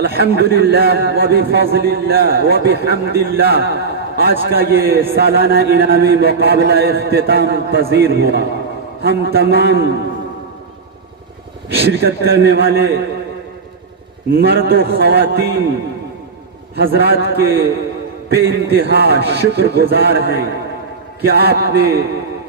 الحمدللہ وبفضل اللہ وبحمدللہ آج کا یہ سالانہ انعامی مقابلہ اختتام پذیر ہوا۔ ہم تمام شرکت کرنے والے مرد و خواتین حضرات کے بے انتہا شکر گزار ہیں کہ آپ نے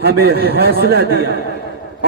ہمیں حوصلہ دیا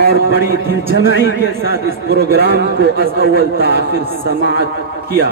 اور بڑی دل جمعی کے ساتھ اس پروگرام کو از اول تا آخر سماعت کیا۔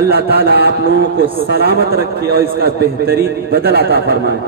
اللہ تعالیٰ آپ لوگوں کو سلامت رکھے اور اس کا بہترین بدل عطا فرمائے۔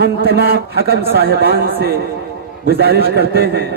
ہم تمام حکم صاحبان سے گزارش کرتے ہیں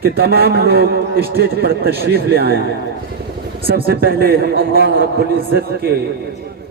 کہ تمام لوگ اسٹیج پر تشریف لے آئیں۔ سب سے پہلے ہم اللہ رب العزت کے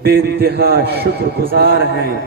بے انتہا شکر گزار ہیں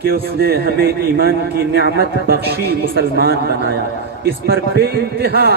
کہ اس نے ہمیں ایمان کی نعمت بخشی، مسلمان بنایا۔ اس پر بے انتہا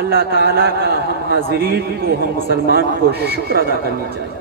اللہ تعالیٰ کا ہم حاضرین کو، ہم مسلمان کو شکر ادا کرنی چاہیے۔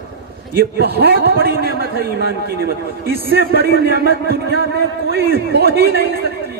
یہ بہت بڑی نعمت ہے، ایمان کی نعمت۔ اس سے بڑی نعمت دنیا میں کوئی ہو ہی نہیں سکتی۔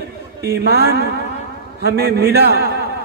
ایمان ہمیں ملا،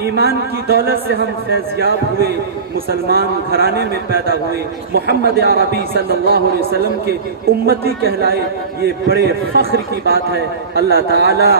ایمان کی دولت سے ہم فیضیاب ہوئے، مسلمان گھرانے میں پیدا ہوئے، محمد عربی صلی اللہ علیہ وسلم کے امتی کہلائے۔ یہ بڑے فخر کی بات ہے۔ اللہ تعالیٰ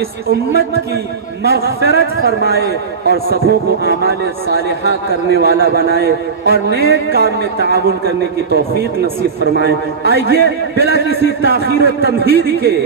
اس امت کی مغفرت فرمائے اور سبوں کو اعمال صالحہ کرنے والا بنائے اور نیک کام میں تعاون کرنے کی توفیق نصیب فرمائے۔ آئیے بلا کسی تاخیر و تمہید کے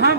ہم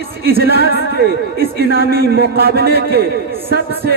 اس اجلاس کے، اس انعامی مقابلے کے سب سے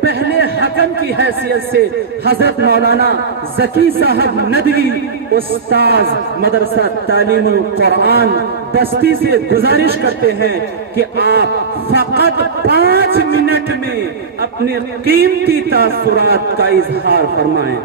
پہلے حکم کی حیثیت سے حضرت مولانا ذکی صاحب ندوی استاذ مدرسہ تعلیم القرآن بستی سے گزارش کرتے ہیں کہ آپ فقط 5 منٹ میں اپنے قیمتی تاثرات کا اظہار فرمائیں۔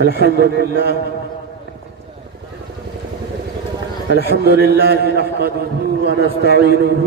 الحمدللہ نحمده ونستعینه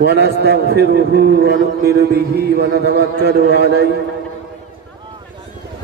ونستغفره ونؤمن به ونتوکل علیہ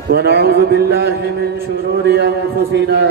ونعوذ باللہ من شرور انفسنا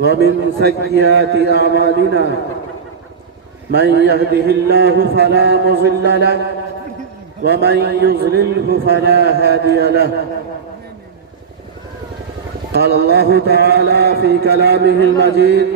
ومن سیئات اعمالنا من يهده الله فلا مضل له ومن يضلله فلا هادي له۔ قال الله تعالى في كلامه المجيد: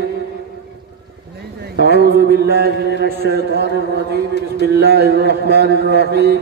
أعوذ بالله من الشيطان الرجيم، بسم الله الرحمن الرحيم،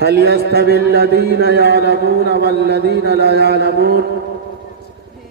هل يستوي الذين يعلمون والذين لا يعلمون؟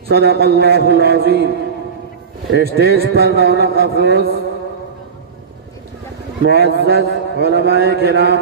صدق الله العظيم۔ اسٹیج پر رونق افروز معزز علماء کرام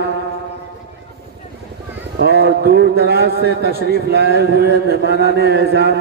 اور دور دراز سے تشریف لائے ہوئے مہمانان اعزام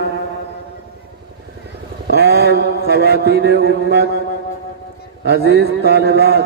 اور خواتین امت، عزیز طالبات،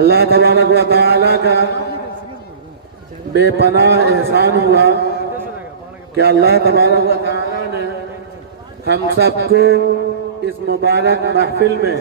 اللہ تبارک و تعالیٰ کا بے پناہ احسان ہوا کہ اللہ تبارک و تعالیٰ نے ہم سب کو اس مبارک محفل میں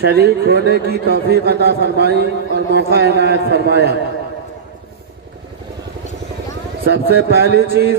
شریک ہونے کی توفیق عطا فرمائی اور موقع عنایت فرمایا۔ سب سے پہلی چیز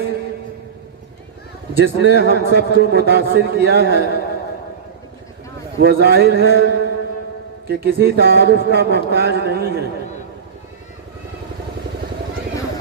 جس نے ہم سب کو متاثر کیا ہے وہ ظاہر ہے کہ کسی تعارف کا محتاج نہیں ہے۔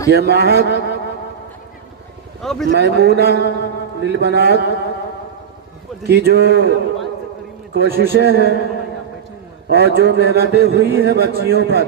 یہ معہد میمونہ للبنات کی جو کوششیں ہیں اور جو محنتیں ہوئی ہیں بچیوں پر،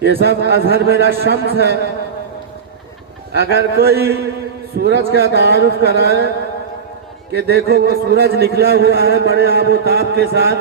یہ سب ازہر میرا شمس ہے۔ اگر کوئی سورج کا تعارف کرائے کہ دیکھو وہ سورج نکلا ہوا ہے بڑے آب و تاب کے ساتھ،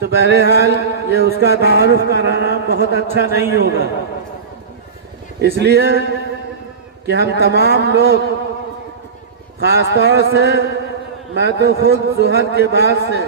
تو بہرحال یہ اس کا تعارف کرانا بہت اچھا نہیں ہوگا۔ اس لیے کہ ہم تمام لوگ، خاص طور سے میں تو خود ظہر کے بعد سے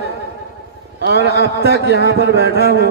اور اب تک یہاں پر بیٹھا ہوں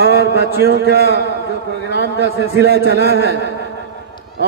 اور بچیوں کا جو پروگرام کا سلسلہ چلا ہے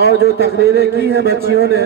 اور جو تقریریں کی ہیں بچیوں نے،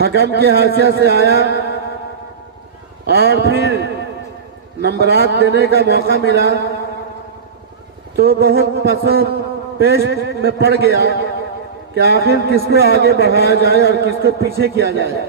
حکم کی حیثیت سے آیا اور پھر نمبرات دینے کا موقع ملا تو بہت پس و پیش میں پڑ گیا کہ آخر کس کو آگے بڑھایا جائے اور کس کو پیچھے کیا جائے۔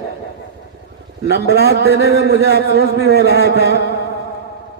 نمبرات دینے میں مجھے افسوس بھی ہو رہا تھا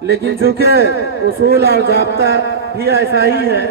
لیکن چونکہ اصول اور ضابطہ بھی ایسا ہی ہے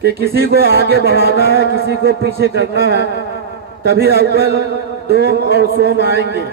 کہ کسی کو آگے بڑھانا ہے، کسی کو پیچھے کرنا ہے، تبھی اول دوم اور سوم آئیں گے۔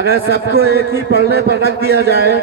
اگر سب کو ایک ہی پڑھنے پر رکھ دیا جائے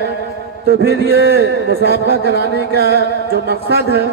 تو پھر یہ مسابقہ کرانے کا جو مقصد ہے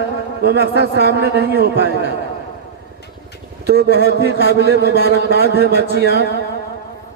وہ مقصد سامنے نہیں ہو پائے گا۔ تو بہت ہی قابل مبارکباد ہے بچیاں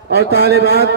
اور طالبات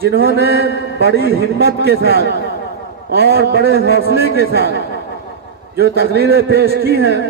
جنہوں نے بڑی ہمت کے ساتھ اور بڑے حوصلے کے ساتھ جو تقریریں پیش کی ہیں۔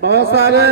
بہت سارے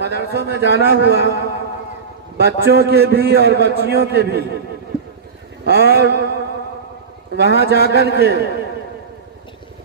مدرسوں میں جانا ہوا، بچوں کے بھی اور بچیوں کے بھی، اور وہاں جا کر کے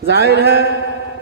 ظاہر ہے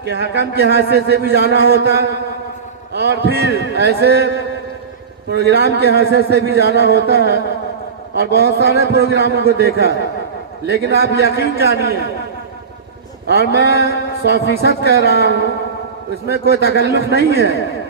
کہ حکم کے حیثیت سے بھی جانا ہوتا اور پھر ایسے پروگرام کے حیثیت سے بھی جانا ہوتا ہے، اور بہت سارے پروگراموں کو دیکھا۔ لیکن آپ یقین جانیے، اور میں 100% کہہ رہا ہوں، اس میں کوئی تکلف نہیں ہے،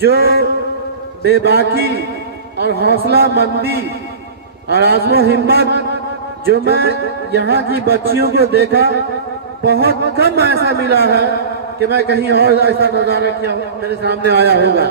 جو بے باکی اور حوصلہ مندی اور عزم و ہمت جو میں یہاں کی بچیوں کو دیکھا، بہت کم ایسا ملا ہے کہ میں کہیں اور ایسا نظارہ کیا میرے سامنے آیا ہوگا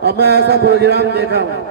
اور میں ایسا پروگرام دیکھا ہوں۔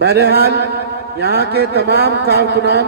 بہرحال یہاں کے تمام کارکنان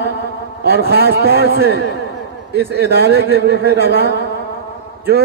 اور خاص طور سے اس ادارے کے روح رواں جو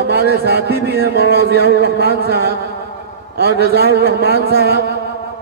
ہمارے ساتھی بھی ہیں، مولانا ضیاء الرحمان صاحب اور رضا الرحمان صاحب،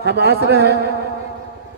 ہم عصر ہیں،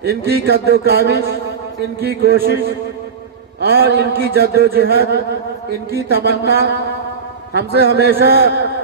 ان کی قد و کاوش، ان کی کوشش اور ان کی جد و جہد، ان کی تمنا ہم سے ہمیشہ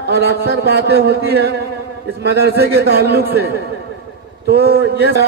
اور اکثر باتیں ہوتی ہیں اس مدرسے کے تعلق سے، تو یہ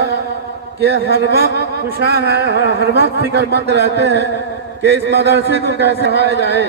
کہ ہر وقت خوشاں ہیں، ہر وقت فکر مند رہتے ہیں کہ اس مدرسے کو کیسے بڑھایا جائے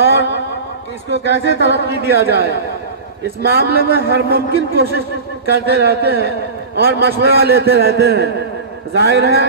اور اس کو کیسے ترقی دیا جائے۔ اس معاملے میں ہر ممکن کوشش کرتے رہتے ہیں اور مشورہ لیتے رہتے ہیں۔ ظاہر ہے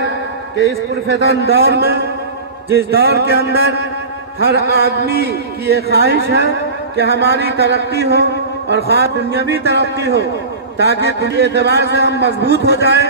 کہ اس پرفتن دور میں، جس دور کے اندر ہر آدمی کی یہ خواہش ہے کہ ہماری ترقی ہو اور خاص دنیاوی ترقی ہو، تاکہ دنیا اعتبار سے ہم مضبوط ہو جائیں،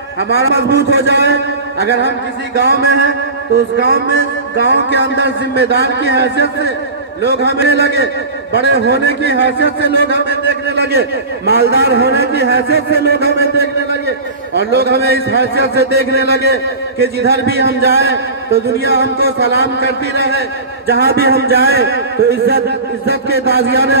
ہمارا مضبوط ہو جائے۔ اگر ہم کسی گاؤں میں ہیں تو اس گاؤں کے اندر ذمہ دار کی حیثیت سے لوگ ہمیں لگے، بڑے ہونے کی حیثیت سے لوگ ہمیں دیکھنے لگے، مالدار ہونے کی حیثیت سے لوگ ہمیں دیکھنے لگے، اور لوگ ہمیں اس حیثیت سے دیکھنے لگے کہ جدھر بھی ہم جائیں تو دنیا ہم کو سلام کرتی رہے، جہاں بھی ہم جائیں تو عزت کے تازیانے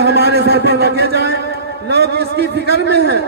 ہمارے سر پر رکھے جائیں۔ لوگ اس کی فکر میں ہیں،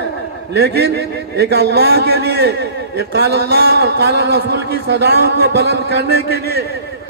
لیکن ایک اللہ کے لیے، ایک قال اللہ اور قال رسول کی صداؤں کو بلند کرنے کے لیے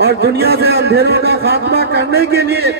اور دنیا سے اندھیروں کا خاتمہ کرنے کے لیے،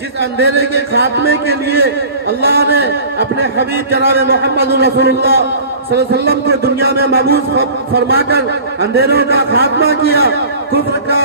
جس اندھیرے کے خاتمے کے لیے اللہ نے اپنے حبیب جناب محمد رسول اللہ صلی اللہ علیہ وسلم کو دنیا میں مبعوث فرما کر اندھیروں کا خاتمہ کیا، کفر کا،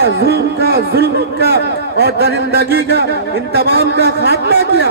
ظلم کا اور درندگی کا، ان تمام کا خاتمہ کیا۔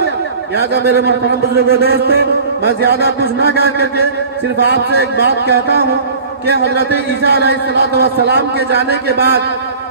لہٰذا میرے محترم بزرگوں دوستوں، میں زیادہ کچھ نہ کہہ کر کے صرف آپ سے ایک بات کہتا ہوں کہ حضرت عیسیٰ علیہ السلام کے جانے کے بعد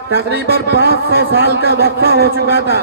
تقریباً 500 سال کا وقفہ ہو چکا تھا،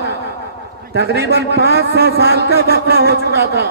تقریباً 500 سال کا وقفہ ہو چکا تھا،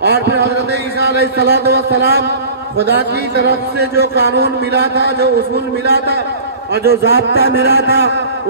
اور پھر حضرت عیسیٰ علیہ السلام خدا کی طرف سے جو قانون ملا تھا، جو اصول ملا تھا اور جو ضابطہ ملا تھا،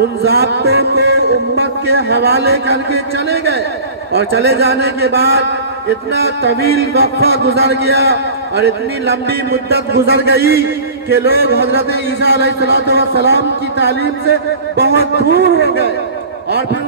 ان ضابطوں کو امت کے حوالے کر کے چلے گئے، اور چلے جانے کے بعد اتنا طویل وقفہ گزر گیا اور اتنی لمبی مدت گزر گئی کہ لوگ حضرت عیسیٰ علیہ السلام کی تعلیم سے بہت دور ہو گئے، اور پھر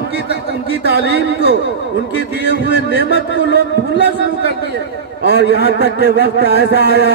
ان کی تعلیم کو، ان کی دیے ہوئے نعمت کو لوگ بھولنا شروع کر دیے، اور یہاں تک کہ وقت ایسا آیا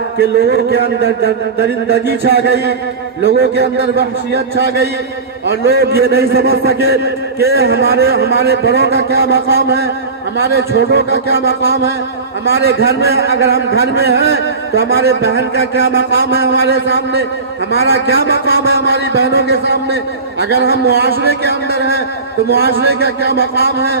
کہ لوگوں کے اندر درندگی چھا گئی، لوگوں کے اندر وحشیت چھا گئی، اور لوگ یہ نہیں سمجھ سکے کہ ہمارے بڑوں کا کیا مقام ہے، ہمارے چھوٹوں کا کیا مقام ہے، ہمارے گھر میں اگر ہم گھر میں ہیں تو ہمارے بہن کا کیا مقام ہے ہمارے سامنے، ہمارا کیا مقام ہے ہماری بہنوں کے سامنے، اگر ہم معاشرے کے اندر ہیں تو معاشرے کا کیا مقام ہے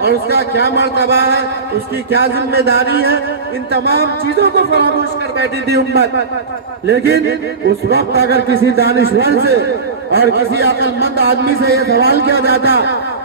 اور اس کا کیا مرتبہ ہے، اس کی کیا ذمہ داری ہے۔ ان تمام چیزوں کو فراموش کر بیٹھی تھی امت، لیکن اس وقت اگر کسی دانشور سے اور کسی عقل مند آدمی سے یہ سوال کیا جاتا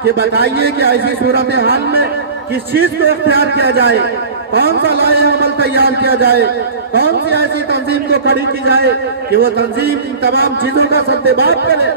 کہ بتائیے کہ ایسی صورتحال میں کس چیز کو اختیار کیا جائے، کون سا لائحہ عمل تیار کیا جائے، کون سی ایسی تنظیم کو کھڑی کی جائے کہ وہ تنظیم ان تمام چیزوں کا سدباب کرے،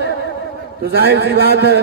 تو ظاہر سی بات ہے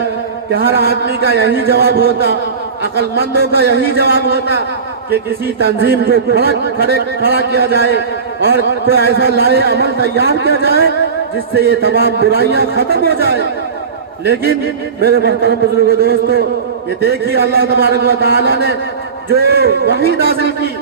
کہ ہر آدمی کا یہی جواب ہوتا، عقل مندوں کا یہی جواب ہوتا کہ کسی تنظیم کو کھڑا کیا جائے اور کوئی ایسا لائے عمل تیار کیا جائے جس سے یہ تمام برائیاں ختم ہو جائے۔ لیکن میرے محترم بزرگوں دوستو، یہ دیکھیے اللہ تبارک و تعالیٰ نے جو وحی نازل کی،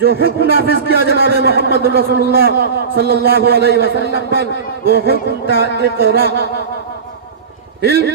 جو حکم نافذ کیا جناب محمد رسول اللہ صلی اللہ علیہ وسلم پر، وہ حکم تھا اقرا۔ علم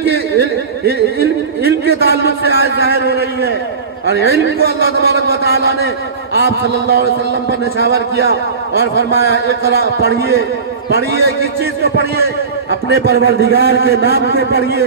کے تعلق سے آج ظاہر ہو رہی ہے، اور علم کو اللہ تبارک و تعالیٰ نے آپ صلی اللہ علیہ وسلم پر نچھاور کیا اور فرمایا اقرا، پڑھیے۔ پڑھیے کس چیز کو پڑھیے؟ اپنے پروردگار کے نام کو پڑھیے،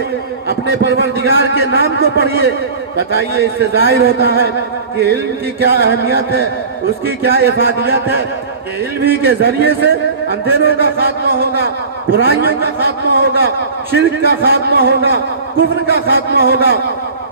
اپنے پروردگار کے نام کو پڑھیے۔ بتائیے، اس سے ظاہر ہوتا ہے کہ علم کی کیا اہمیت ہے، اس کی کیا افادیت ہے کہ علم ہی کے ذریعے سے اندھیروں کا خاتمہ ہوگا، برائیوں کا خاتمہ ہوگا، شرک کا خاتمہ ہوگا، کفر کا خاتمہ ہوگا۔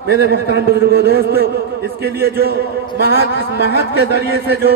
میرے محترم بزرگوں دوستو، اس کے لیے جو اس مہد کے ذریعے سے جو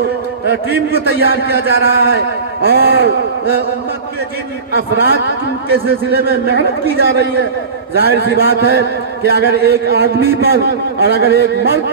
ٹیم کو تیار کیا جا رہا ہے اور امت کے جن افراد کے سلسلے میں محنت کی جا رہی ہے، ظاہر سی بات ہے کہ اگر ایک آدمی پر اور اگر ایک مرد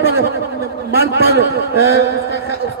پر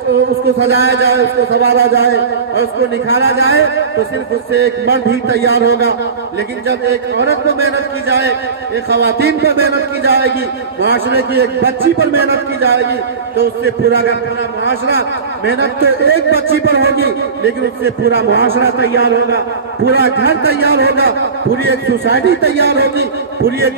اس کو سجایا جائے، اس کو سنوارا جائے اور اس کو نکھارا جائے تو صرف اس سے ایک مرد ہی تیار ہوگا۔ لیکن جب ایک عورت پر محنت کی جائے، ایک خواتین پر محنت کی جائے گی، معاشرے کی ایک بچی پر محنت کی جائے گی، تو اس سے پورا کا پورا معاشرہ، محنت تو ایک بچی پر ہوگی لیکن اس سے پورا معاشرہ تیار ہوگا، پورا گھر تیار ہوگا، پوری ایک سوسائٹی تیار ہوگی، پوری ایک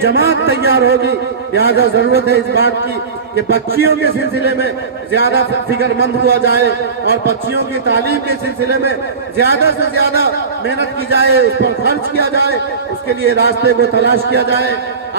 جماعت تیار ہوگی۔ لہذا ضرورت ہے اس بات کی کہ بچیوں کے سلسلے میں زیادہ فکر مند ہوا جائے اور بچیوں کی تعلیم کے سلسلے میں زیادہ سے زیادہ محنت کی جائے، اس پر خرچ کیا جائے، اس کے لیے راستے کو تلاش کیا جائے۔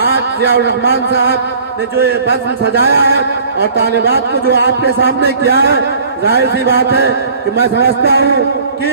آج ضیاء الرحمن صاحب نے جو یہ بزم سجایا ہے اور طالبات کو جو آپ کے سامنے کیا ہے، ظاہر سی بات ہے کہ میں سمجھتا ہوں کہ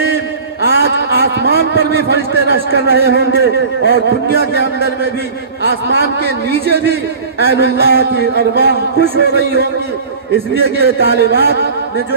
آج آسمان پر بھی فرشتے رش کر رہے ہوں گے اور دنیا کے اندر میں بھی، آسمان کے نیچے بھی اہل اللہ کی ارواح خوش ہو رہی ہوگی، اس لیے کہ طالبات نے جو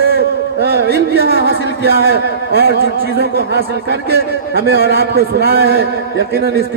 علم یہاں حاصل کیا ہے اور جن چیزوں کو حاصل کر کے ہمیں اور آپ کو سنایا ہے، یقیناً اس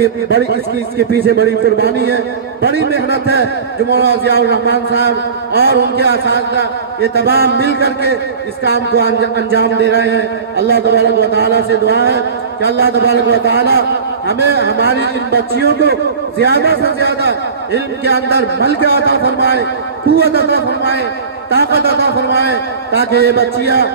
کے پیچھے بڑی قربانی ہے، بڑی محنت ہے جو مولانا ضیاء الرحمن صاحب اور ان کے اساتذہ یہ تمام مل کر کے اس کام کو انجام دے رہے ہیں۔ اللہ تبارک و تعالیٰ سے دعا ہے کہ اللہ تبارک و تعالیٰ ہمیں ہماری ان بچیوں کو زیادہ سے زیادہ علم کے اندر ملک عطا فرمائے، قوت عطا فرمائے، طاقت عطا فرمائے، تاکہ یہ بچیاں،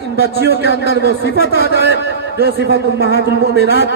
ان بچیوں کے اندر وہ صفت آ جائے جو صفت امہات المؤمنات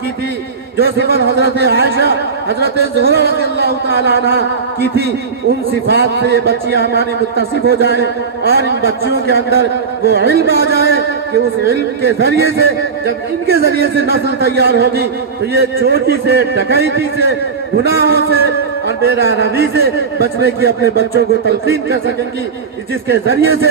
کی تھی، جو صفت حضرت عائشہ، حضرت زہرا رضی اللہ تعالیٰ عنہ کی تھی، ان صفات سے یہ بچیاں ہماری متصف ہو جائیں اور ان بچیوں کے اندر وہ علم آ جائے کہ اس علم کے ذریعے سے، جب ان کے ذریعے سے نسل تیار ہوگی تو یہ چوری سے، ڈکیتی سے، گناہوں سے اور بے راہی سے بچنے کی اپنے بچوں کو تلقین کر سکیں گی، جس کے ذریعے سے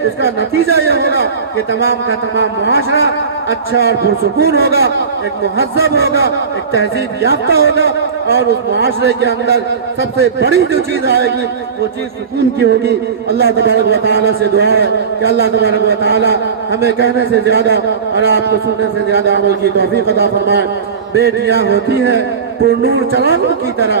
اس کا نتیجہ یہ ہوگا کہ تمام کا تمام معاشرہ اچھا اور پرسکون ہوگا، ایک مہذب ہوگا، ایک تہذیب یافتہ ہوگا، اور اس معاشرے کے اندر سب سے بڑی جو چیز آئے گی وہ چیز سکون کی ہوگی۔ اللہ تبارک و تعالیٰ سے دعا ہے کہ اللہ تبارک و تعالیٰ ہمیں کہنے سے زیادہ اور آپ کو سننے سے زیادہ عمل کی توفیق عطا فرمائے۔ بیٹیاں ہوتی ہیں پرنور چراغوں کی طرح،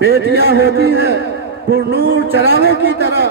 بیٹیاں ہوتی ہیں پرنور چراغوں کی طرح،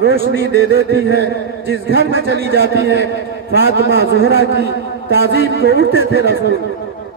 روشنی دے دیتی ہے جس گھر میں چلی جاتی ہے۔ فاطمہ زہرا کی تعظیم کو اٹھتے تھے رسول،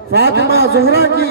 فاطمہ زہرا کی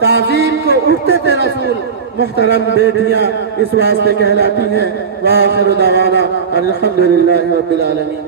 تعظیم کو اٹھتے تھے رسول۔ محترم بیٹیاں اس واسطے کہلاتی ہیں۔ وآخر دعوانا الحمدللہ رب العالمین۔